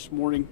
This morning.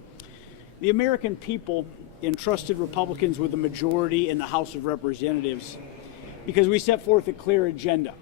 The American people entrusted Republicans with a majority in the House of Representatives because we set forth a clear agenda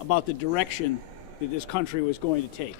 about the direction that this country was going to take.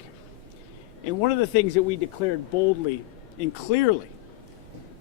And one of the things that we declared boldly and clearly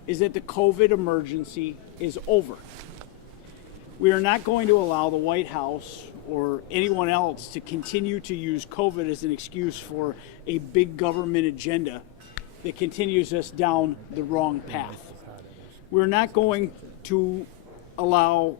is that the COVID emergency is over. We are not going to allow the White House or anyone else to continue to use COVID as an excuse for a big government agenda that continues us down the wrong path. We're not going to allow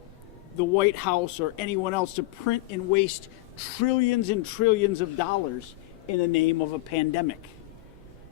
the White House or anyone else to print and waste trillions and trillions of dollars in the name of a pandemic.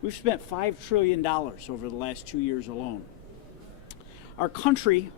We've spent $5 trillion over the last 2 years alone. Our country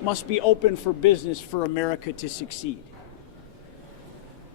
must be open for business for America to succeed.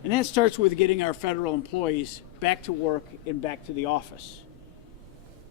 And that starts with getting our federal employees back to work and back to the office.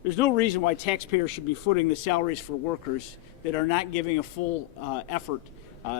There's no reason why taxpayers should be footing the salaries for workers that are not giving a full effort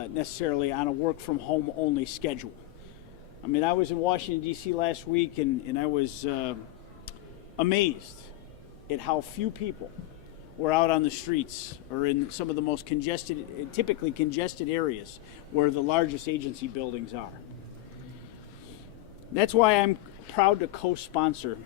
necessarily on a work-from-home only schedule. I mean, I was in Washington, D.C. last week, and I was amazed at how few people were out on the streets or in some of the most congested, typically congested areas where the largest agency buildings are. That's why I'm proud to co-sponsor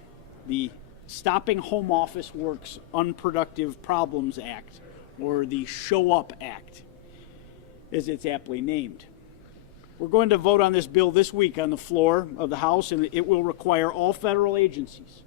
the Stopping Home Office Work's Unproductive Problems Act, or the Show Up Act, as it's aptly named. We're going to vote on this bill this week on the floor of the House, and it will require all federal agencies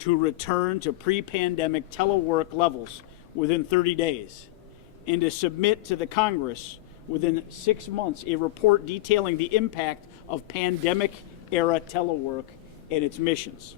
to return to pre-pandemic telework levels within 30 days, and to submit to the Congress within 6 months a report detailing the impact of pandemic-era telework and its missions.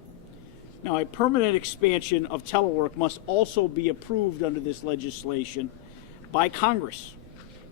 Now, a permanent expansion of telework must also be approved under this legislation by Congress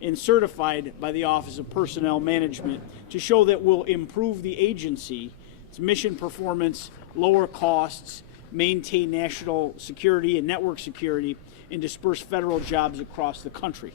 and certified by the Office of Personnel Management to show that will improve the agency, its mission performance, lower costs, maintain national security and network security, and disperse federal jobs across the country.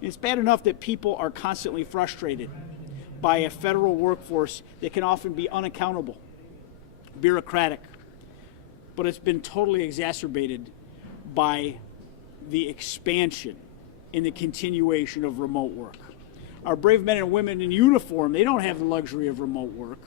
And it's bad enough that people are constantly frustrated by a federal workforce that can often be unaccountable, bureaucratic, but it's been totally exacerbated by the expansion and the continuation of remote work. Our brave men and women in uniform, they don't have the luxury of remote work.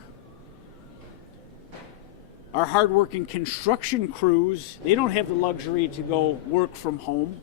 Our hardworking construction crews, they don't have the luxury to go work from home.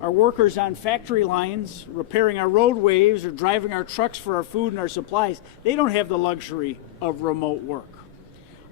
Our workers on factory lines, repairing our roadways or driving our trucks for our food and our supplies, they don't have the luxury of remote work.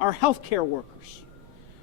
Our healthcare workers,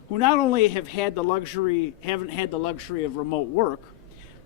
who not only haven't had the luxury of remote work,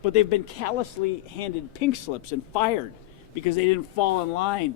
but they've been callously handed pink slips and fired because they didn't fall in line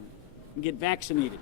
and get vaccinated.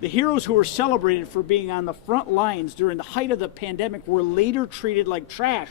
The heroes who were celebrated for being on the front lines during the height of the pandemic were later treated like trash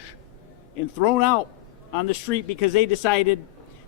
and thrown out on the street because they decided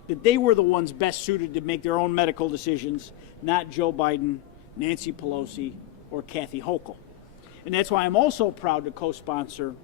that they were the ones best suited to make their own medical decisions, not Joe Biden, Nancy Pelosi, or Kathy Hochul. And that's why I'm also proud to co-sponsor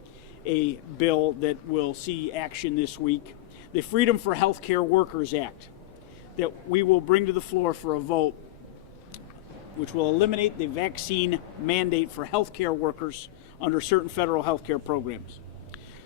a bill that will see action this week, the Freedom for Healthcare Workers Act, that we will bring to the floor for a vote, which will eliminate the vaccine mandate for healthcare workers under certain federal healthcare programs.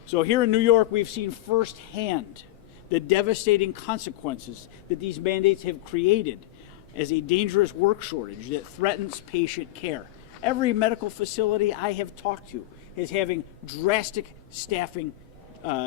So here in New York, we've seen firsthand the devastating consequences that these mandates have created as a dangerous work shortage that threatens patient care. Every medical facility I have talked to is having drastic staffing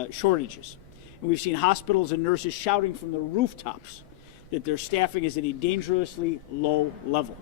shortages. And we've seen hospitals and nurses shouting from the rooftops that their staffing is at a dangerously low level,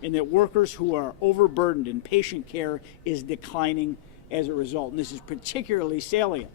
and that workers who are overburdened in patient care is declining as a result. And this is particularly salient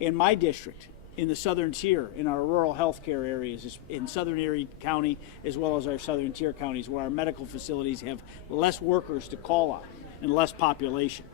in my district, in the southern tier, in our rural healthcare areas, in southern Erie County, as well as our southern tier counties, where our medical facilities have less workers to call on and less population.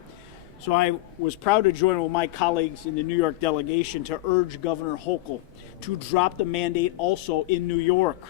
So I was proud to join with my colleagues in the New York delegation to urge Governor Hochul to drop the mandate also in New York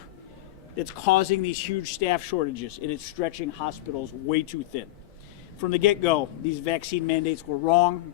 that's causing these huge staff shortages, and it's stretching hospitals way too thin. From the get-go, these vaccine mandates were wrong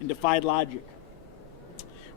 and defied logic.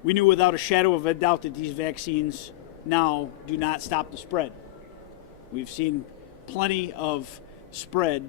We knew without a shadow of a doubt that these vaccines now do not stop the spread. We've seen plenty of spread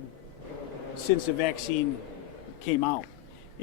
since the vaccine came out.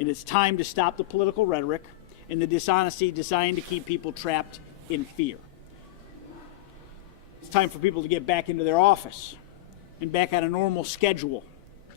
And it's time to stop the political rhetoric and the dishonesty designed to keep people trapped in fear. It's time for people to get back into their office and back on a normal schedule,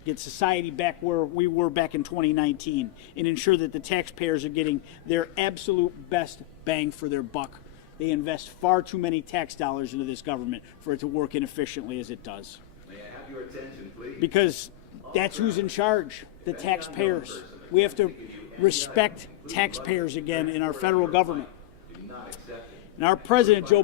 get society back where we were back in 2019, and ensure that the taxpayers are getting their absolute best bang for their buck. They invest far too many tax dollars into this government for it to work inefficiently as it does. May I have your attention, please? Because that's who's in charge, the taxpayers. We have to respect taxpayers again in our federal government. And our President, Joe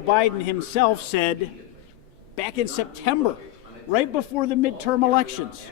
Biden himself, said back in September, right before the midterm elections,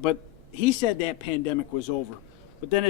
but he said that pandemic was over. But then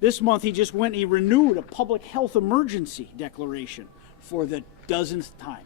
this month he just went and he renewed a public health emergency declaration for the dozenth time.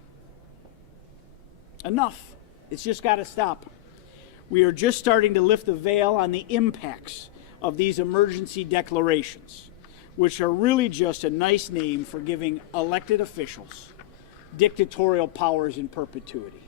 Enough. It's just got to stop. We are just starting to lift the veil on the impacts of these emergency declarations, which are really just a nice name for giving elected officials dictatorial powers in perpetuity.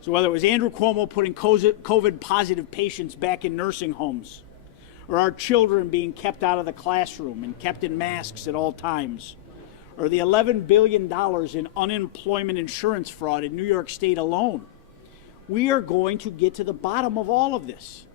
So whether it was Andrew Cuomo putting COVID-positive patients back in nursing homes, or our children being kept out of the classroom and kept in masks at all times, or the $11 billion in unemployment insurance fraud in New York State alone, we are going to get to the bottom of all of this.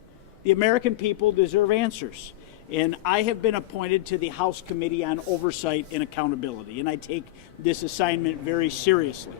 The American people deserve answers. And I have been appointed to the House Committee on Oversight and Accountability, and I take this assignment very seriously.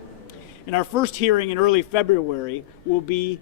And our first hearing in early February will be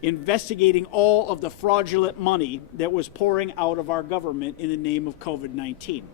investigating all of the fraudulent money that was pouring out of our government in the name of COVID-19.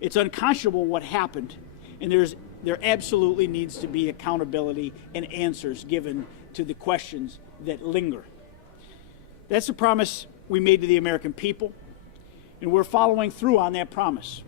It's unconscionable what happened, and there absolutely needs to be accountability and answers given to the questions that linger. That's the promise we made to the American people, and we're following through on that promise.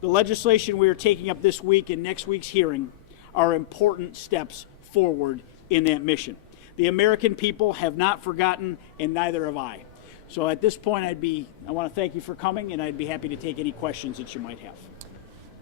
The legislation we are taking up this week and next week's hearing are important steps forward in that mission. The American people have not forgotten, and neither have I. So at this point, I want to thank you for coming, and I'd be happy to take any questions that you might have.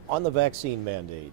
On the vaccine mandate,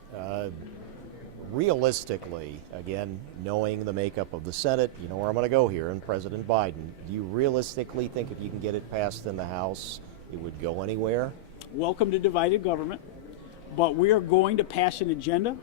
realistically, again, knowing the makeup of the Senate, you know where I'm going to go here, and President Biden, do you realistically think if you can get it passed in the House, it would go anywhere? Welcome to divided government, but we are going to pass an agenda,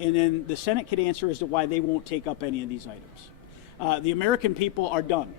and then the Senate can answer as to why they won't take up any of these items. The American people are done.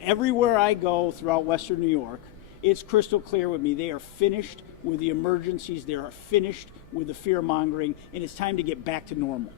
Everywhere I go throughout Western New York, it's crystal clear with me. They are finished with the emergencies. They are finished with the fear-mongering, and it's time to get back to normal.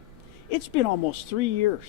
It's been almost 3 years.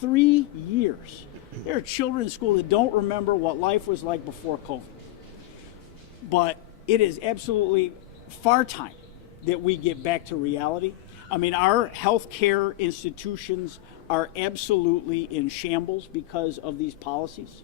3 years. There are children in school that don't remember what life was like before COVID. But it is absolutely far time that we get back to reality. I mean, our healthcare institutions are absolutely in shambles because of these policies.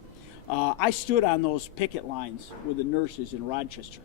I stood on those picket lines with the nurses in Rochester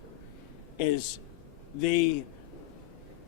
as they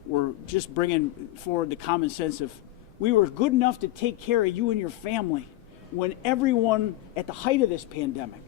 were just bringing forward the common sense of, we were good enough to take care of you and your family when everyone at the height of this pandemic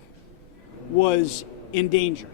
was in danger.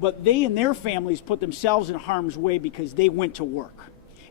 But they and their families put themselves in harm's way because they went to work.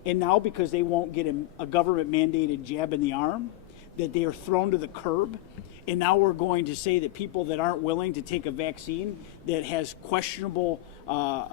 And now, because they won't get a government-mandated jab in the arm, that they are thrown to the curb. And now we're going to say that people that aren't willing to take a vaccine that has questionable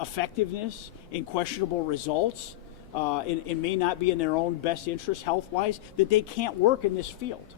effectiveness and questionable results and may not be in their own best interest health-wise, that they can't work in this field.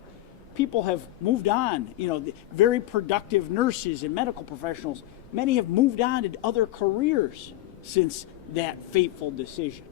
People have moved on. You know, very productive nurses and medical professionals, many have moved on to other careers since that fateful decision.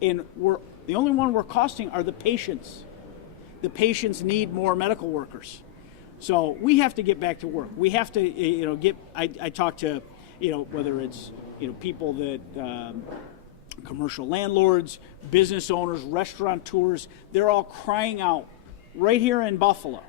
And the only one we're costing are the patients. The patients need more medical workers. So we have to get back to work. We have to, I talk to, whether it's, people that, commercial landlords, business owners, restaurateurs, they're all crying out right here in Buffalo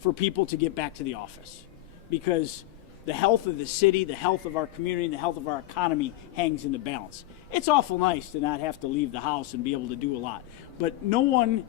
for people to get back to the office, because the health of the city, the health of our community, and the health of our economy hangs in the balance. It's awful nice to not have to leave the house and be able to do a lot. But no one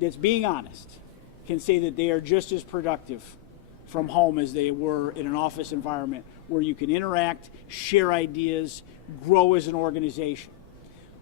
that's being honest can say that they are just as productive from home as they were in an office environment where you can interact, share ideas, grow as an organization.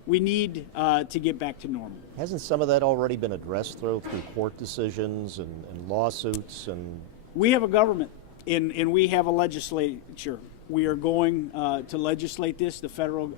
We need to get back to normal. Hasn't some of that already been addressed through court decisions and lawsuits and We have a government, and we have a legislature. We are going to legislate this. The federal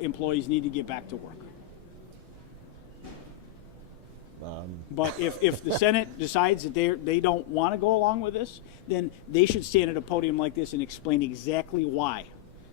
employees need to get back to work. But if the Senate decides that they don't want to go along with this, then they should stand at a podium like this and explain exactly why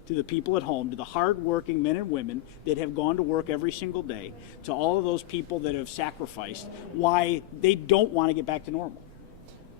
to the people at home, to the hard-working men and women that have gone to work every single day, to all of those people that have sacrificed, why they don't want to get back to normal.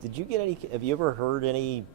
Did you get any? Have you ever heard any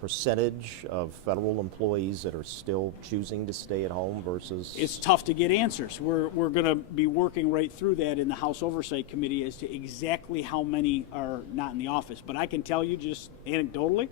percentage of federal employees that are still choosing to stay at home versus? It's tough to get answers. We're going to be working right through that in the House Oversight Committee as to exactly how many are not in the office. But I can tell you just anecdotally,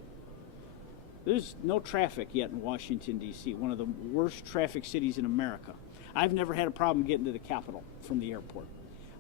there's no traffic yet in Washington, D.C., one of the worst traffic cities in America. I've never had a problem getting to the Capitol from the airport.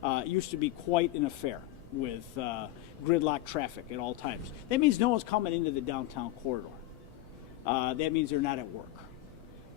It used to be quite an affair with gridlock traffic at all times. That means no one's coming into the downtown corridor. That means they're not at work.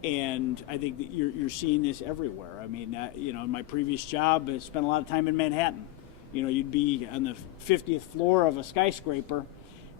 And I think that you're seeing this everywhere. I mean, in my previous job, I spent a lot of time in Manhattan. You'd be on the 50th floor of a skyscraper,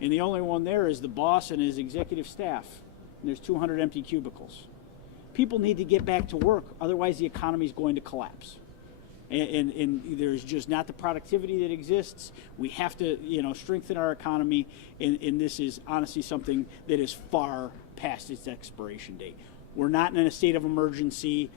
and the only one there is the boss and his executive staff. And there's 200 empty cubicles. People need to get back to work, otherwise the economy is going to collapse. And there's just not the productivity that exists. We have to, strengthen our economy, and this is honestly something that is far past its expiration date. We're not in a state of emergency.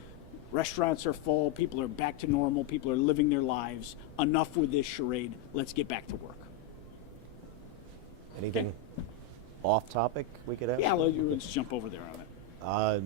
Restaurants are full. People are back to normal. People are living their lives. Enough with this charade. Let's get back to work. Anything off topic we could have? Yeah, let's jump over there on it.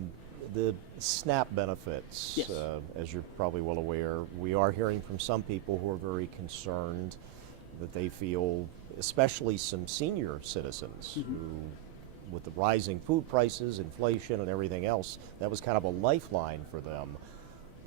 The SNAP benefits, Yes. As you're probably well aware, we are hearing from some people who are very concerned that they feel, especially some senior citizens who, with the rising food prices, inflation, and everything else, that was kind of a lifeline for them.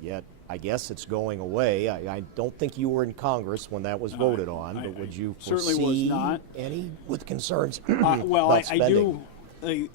Yet, I guess it's going away. I don't think you were in Congress when that was voted on, but would you foresee certainly was not. any with concerns Well, about I spending? do.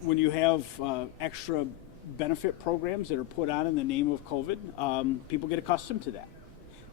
When you have extra benefit programs that are put on in the name of COVID, people get accustomed to that.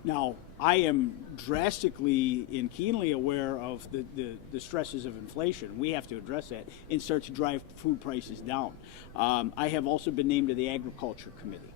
Now, I am drastically and keenly aware of the stresses of inflation. We have to address that and start to drive food prices down. I have also been named to the Agriculture Committee,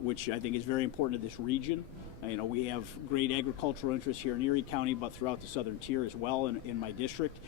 which I think is very important to this region. We have great agricultural interests here in Erie County, but throughout the southern tier as well in my district.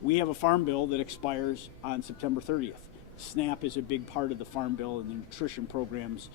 We have a farm bill that expires on September 30th. SNAP is a big part of the farm bill and the nutrition programs.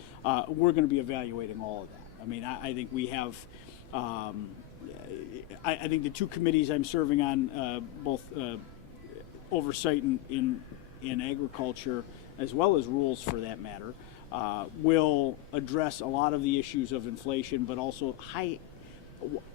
We're going to be evaluating all of that. I think we have, I think the two committees I'm serving on, both oversight in agriculture as well as rules for that matter, will address a lot of the issues of inflation, but also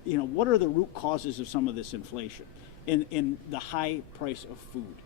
what are the root causes of some of this inflation in the high price of food?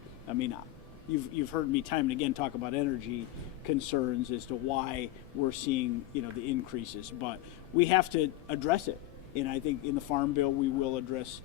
You've heard me time and again talk about energy concerns as to why we're seeing the increases, but we have to address it. And I think in the Farm Bill we will address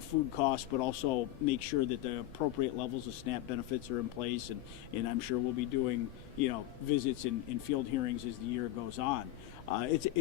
food costs, but also make sure that the appropriate levels of SNAP benefits are in place, and I'm sure we'll be doing visits and field hearings as the year goes on. It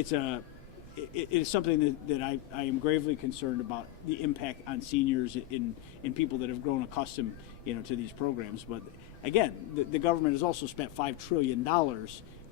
is something that I am gravely concerned about, the impact on seniors and people that have grown accustomed to these programs. But again, the government has also spent $5 trillion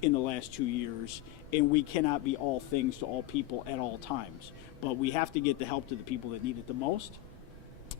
in the last 2 years, and we cannot be all things to all people at all times. But we have to get the help to the people that need it the most.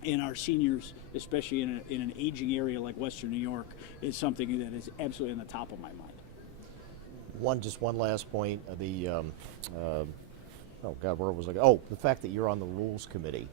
And our seniors, especially in an aging area like Western New York, is something that is absolutely on the top of my mind. Just one last point. The fact that you're on the Rules Committee.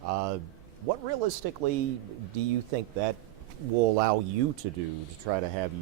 What realistically do you think that will allow you to do to try to have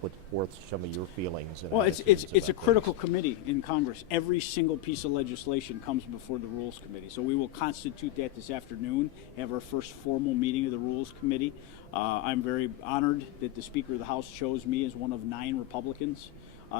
put forth some of your feelings? Well, it's a critical committee in Congress. Every single piece of legislation comes before the Rules Committee. So we will constitute that this afternoon, have our first formal meeting of the Rules Committee. I'm very honored that the Speaker of the House chose me as one of 9 Republicans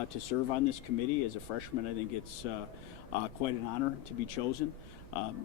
to serve on this committee. As a freshman, I think it's quite an honor to be chosen.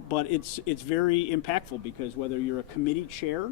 But it's very impactful because whether you're a committee chair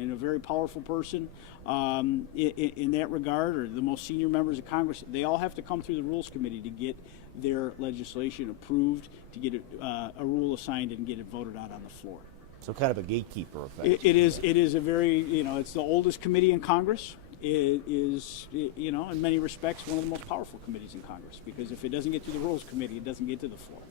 and a very powerful person in that regard, or the most senior members of Congress, they all have to come through the Rules Committee to get their legislation approved, to get a rule assigned and get it voted on the floor. So kind of a gatekeeper effect. It is a very, it's the oldest committee in Congress. It is, in many respects, one of the most powerful committees in Congress, because if it doesn't get to the Rules Committee, it doesn't get to the floor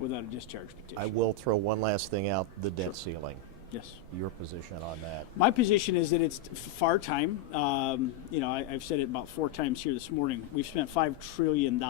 without a discharge petition. I will throw one last thing out, the debt ceiling. Yes. Your position on that? My position is that it's far time. I've said it about 4 times here this morning. We've spent $5 trillion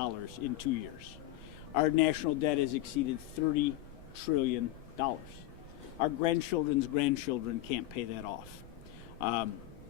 in 2 years. Our national debt has exceeded $30 trillion. Our grandchildren's grandchildren can't pay that off.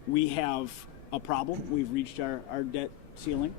We have a problem. We've reached our debt ceiling.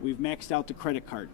We've maxed out the credit card.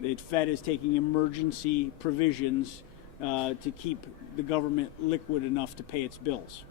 The Fed is taking emergency provisions to keep the government liquid enough to pay its bills.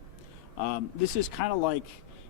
This is kind of like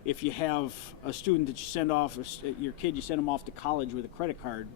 if you have a student that you send off, your kid, you send them off to college with a credit card,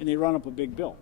and they run up a big bill.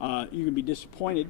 You can be disappointed,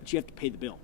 but you have to pay the bill.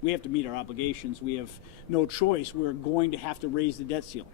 We have to meet our obligations. We have no choice. We're going to have to raise the debt ceiling.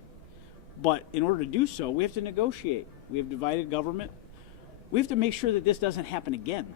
But in order to do so, we have to negotiate. We have divided government. We have to make sure that this doesn't happen again,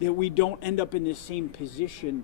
that we don't end up in this same position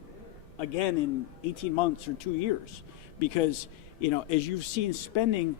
again in 18 months or 2 years. Because, as you've seen spending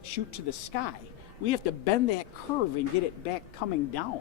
shoot to the sky, we have to bend that curve and get it back coming down.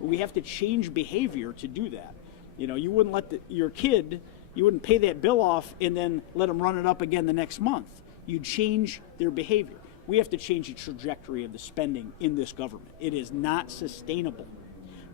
We have to change behavior to do that. You wouldn't let your kid, you wouldn't pay that bill off and then let them run it up again the next month. You'd change their behavior. We have to change the trajectory of the spending in this government. It is not sustainable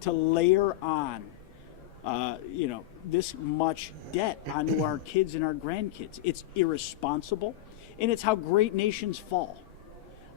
to layer on, this much debt onto our kids and our grandkids. It's irresponsible, and it's how great nations fall.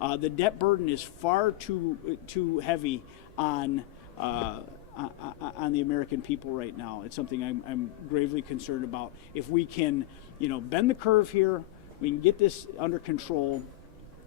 The debt burden is far too heavy on the American people right now. It's something I'm gravely concerned about. If we can, bend the curve here, we can get this under control,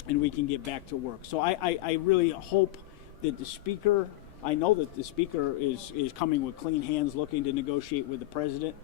and we can get back to work. So I really hope that the Speaker, I know that the Speaker is coming with clean hands, looking to negotiate with the President.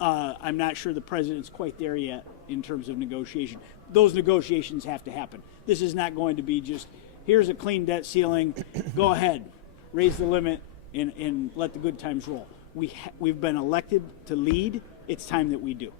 I'm not sure the President's quite there yet in terms of negotiation. Those negotiations have to happen. This is not going to be just, here's a clean debt ceiling, go ahead, raise the limit, and let the good times roll. We've been elected to lead. It's time that we do.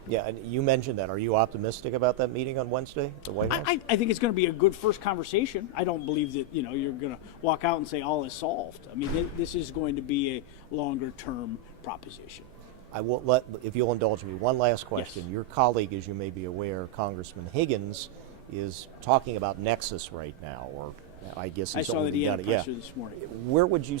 Yeah, and you mentioned that. Are you optimistic about that meeting on Wednesday at the White House? I think it's going to be a good first conversation. I don't believe that you're going to walk out and say all is solved. I mean, this is going to be a longer-term proposition. I will let, if you'll indulge me, one last question. Yes. Your colleague, as you may be aware, Congressman Higgins, is talking about Nexus right now, or I guess he's I saw only that he had a done it. presser this morning. Where would you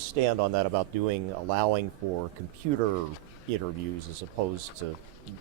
stand on that about allowing for computer interviews as opposed to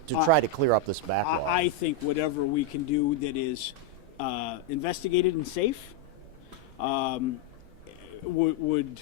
try to clear up this backlog? I think whatever we can do that is investigated and safe would.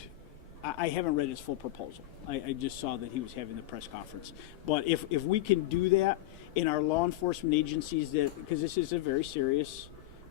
I haven't read his full proposal. I just saw that he was having the press conference. But if we can do that in our law enforcement agencies, because this is a very serious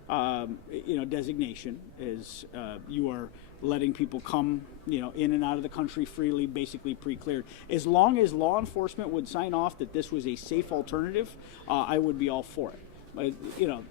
designation, as you are letting people come in and out of the country freely, basically pre-cleared. As long as law enforcement would sign off that this was a safe alternative, I would be all for it. But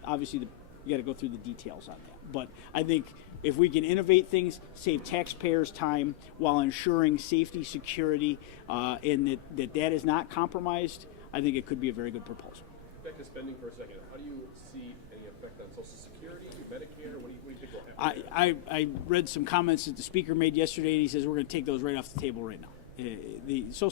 obviously you got to go through the details on that. But I think if we can innovate things, save taxpayers time while ensuring safety, security, and that is not compromised, I think it could be a very good proposal. Back to spending for a second. How do you see any effect on Social Security, Medicare? What do you think will happen? I read some comments that the Speaker made yesterday, and he says we're going to take those right off the table right now. The Social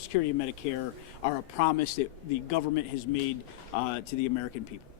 Security and Medicare are a promise that the government has made to the American people.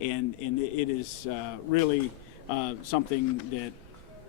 And it is really something that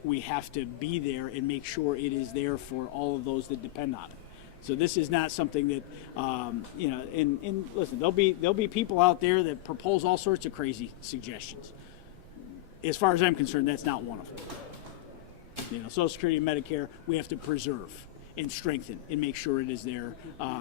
we have to be there and make sure it is there for all of those that depend on it. So this is not something that, and listen, there'll be people out there that propose all sorts of crazy suggestions. As far as I'm concerned, that's not one of them. Social Security and Medicare, we have to preserve and strengthen and make sure it is there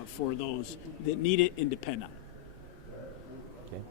for those that need it and depend on it. Okay.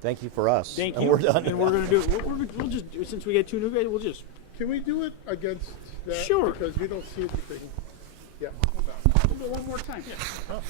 Thank you for us. Thank and you. We're done. And we're going to do it. We'll just, since we get 2 new guys, we'll just. Can we do it against that? Sure. Because we don't see anything. Yeah. We'll do it one more time. Yeah. Oh.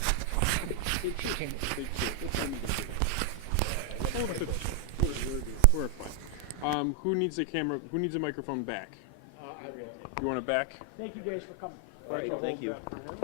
Big two. Let's try to make it big. We're fine. Who needs a camera? Who needs a microphone back? I will. You want it back? Thank you guys for coming. All right, thank you. For him.